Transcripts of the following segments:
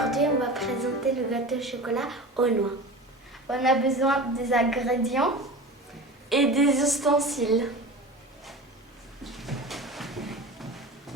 Aujourd'hui, on va présenter le gâteau au chocolat aux noix. On a besoin des ingrédients et des ustensiles.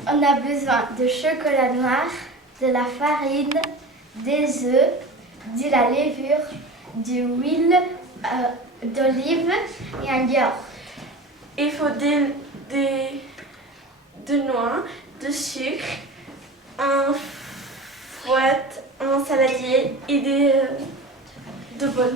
On a besoin de chocolat noir, de la farine, des œufs, de la levure, de l'huile d'olive et un yaourt. Il faut de noix, de sucre, un fouet, un saladier et de bol.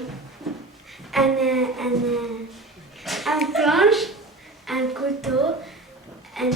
Un planche, un couteau, un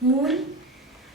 moule,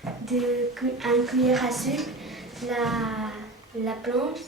un cuillère à soupe, la planche,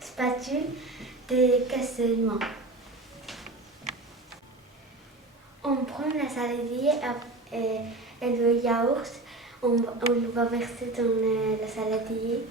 spatule, des casseroles. On prend la saladier et le yaourt, on le va verser dans la saladier.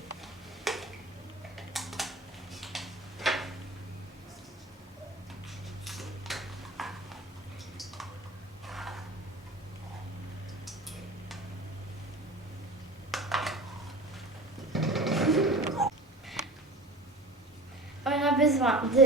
On a besoin de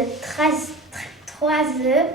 3 œufs.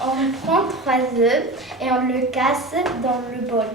On prend 3 œufs et on le casse dans le bol,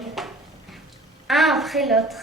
un après l'autre.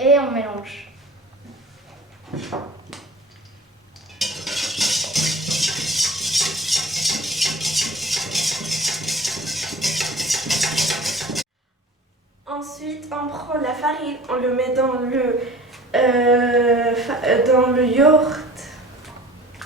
Et on mélange. Ensuite, on prend la farine, on le met dans le yaourt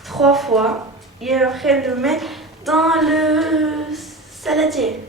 3 fois et après on le met dans le saladier.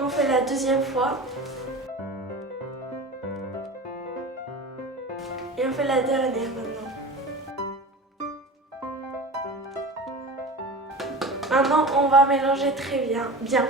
On fait la deuxième fois. Et on fait la dernière maintenant. Maintenant, on va mélanger très bien. C'est bon.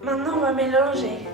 Maintenant, on va mélanger.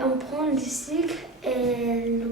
On prend du sucre et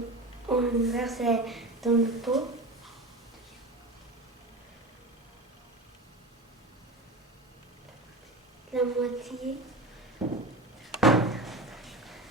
on le verse dans le pot. La moitié.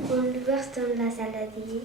On le verse dans la saladier.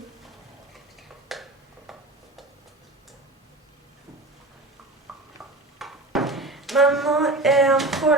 Maintenant, on prend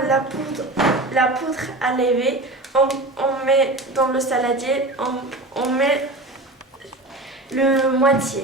la poudre à lever, on met dans le saladier, on met le moitié.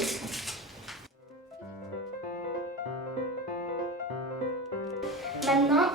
Maintenant,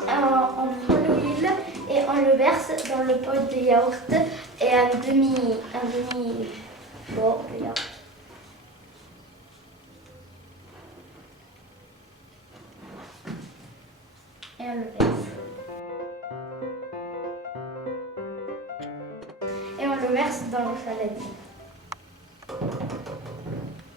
on prend l'huile et on le verse dans le pot de yaourt et un demi pot de yaourt. Et on le verse. Et on le verse dans le saladier.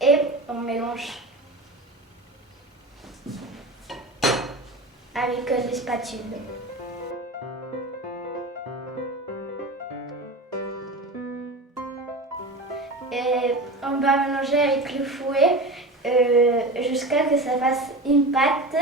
Et on mélange avec les spatules. Et on va mélanger avec le fouet jusqu'à ce que ça fasse une pâte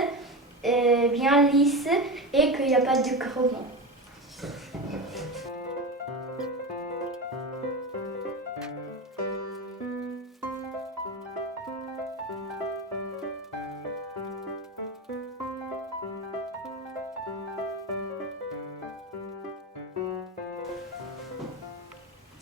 bien lisse et qu'il n'y a pas de grelot.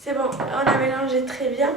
C'est bon, on a mélangé très bien.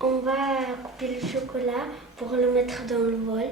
On va couper le chocolat pour le mettre dans le bol.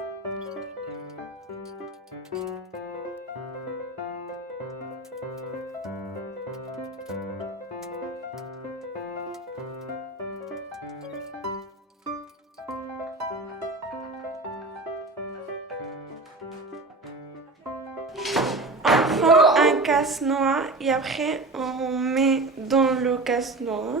On prend un casse-noix et après on met dans le casse-noix,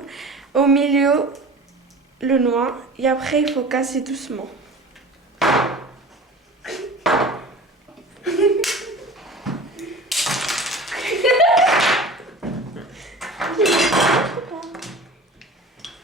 au milieu le noix et après il faut casser doucement.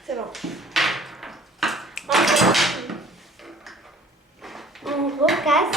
C'est bon. On recasse.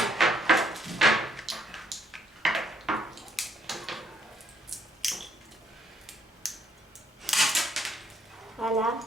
Voilà.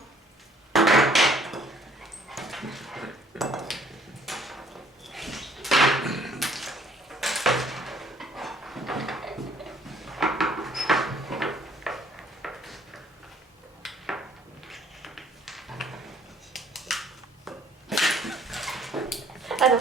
Alors,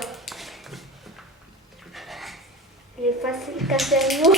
Il est facile de casser un mot.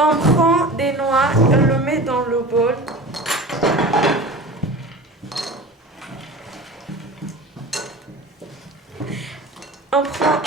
on prend des noix et on le met dans le bol. On prend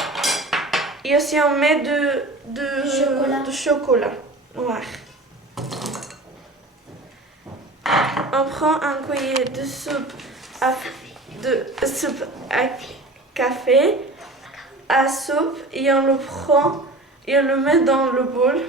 et aussi on met de chocolat noir. On prend un collier de soupe à café à soupe et on le prend et on le met dans le bol.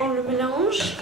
On le mélange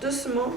doucement.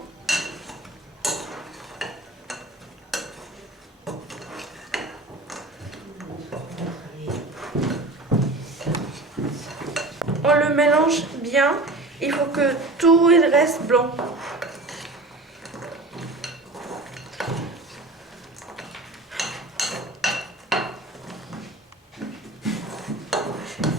On le mélange bien. Il faut que tout il reste blanc.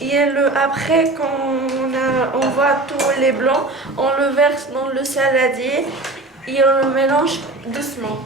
Et après, quand on voit tous les blancs, on le verse dans le saladier et on le mélange doucement.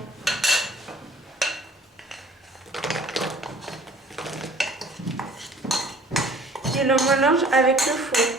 Et le mélange avec le fouet,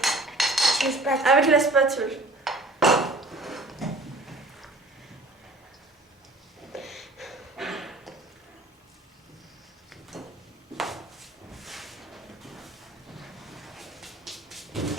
avec la spatule.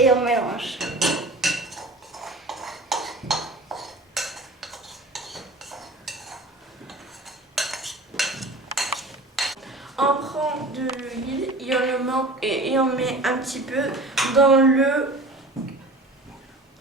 Et on mélange. On prend de l'huile et on met un petit peu dans le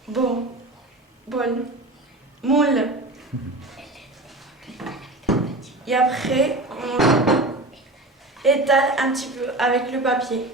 bol, moule. Et après, on étale un petit peu avec le papier.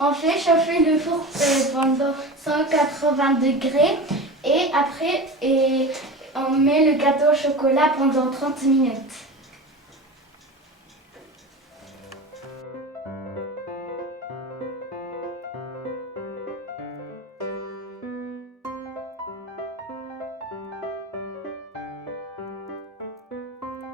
On fait chauffer le four pendant 180 degrés et après on met le gâteau au chocolat pendant 30 minutes.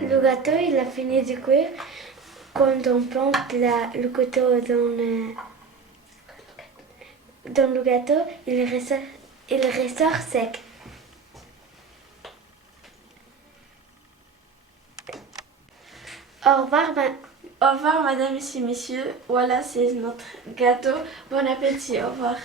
Le gâteau, il a fini de cuire. Quand on plante le couteau dans le gâteau, il ressort sec. Au revoir, Au revoir, madame et messieurs. Voilà, c'est notre gâteau. Bon appétit. Au revoir.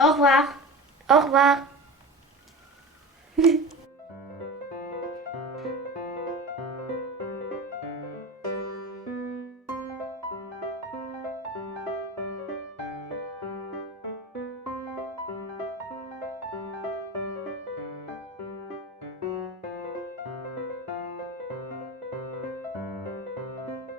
Au revoir. Au revoir.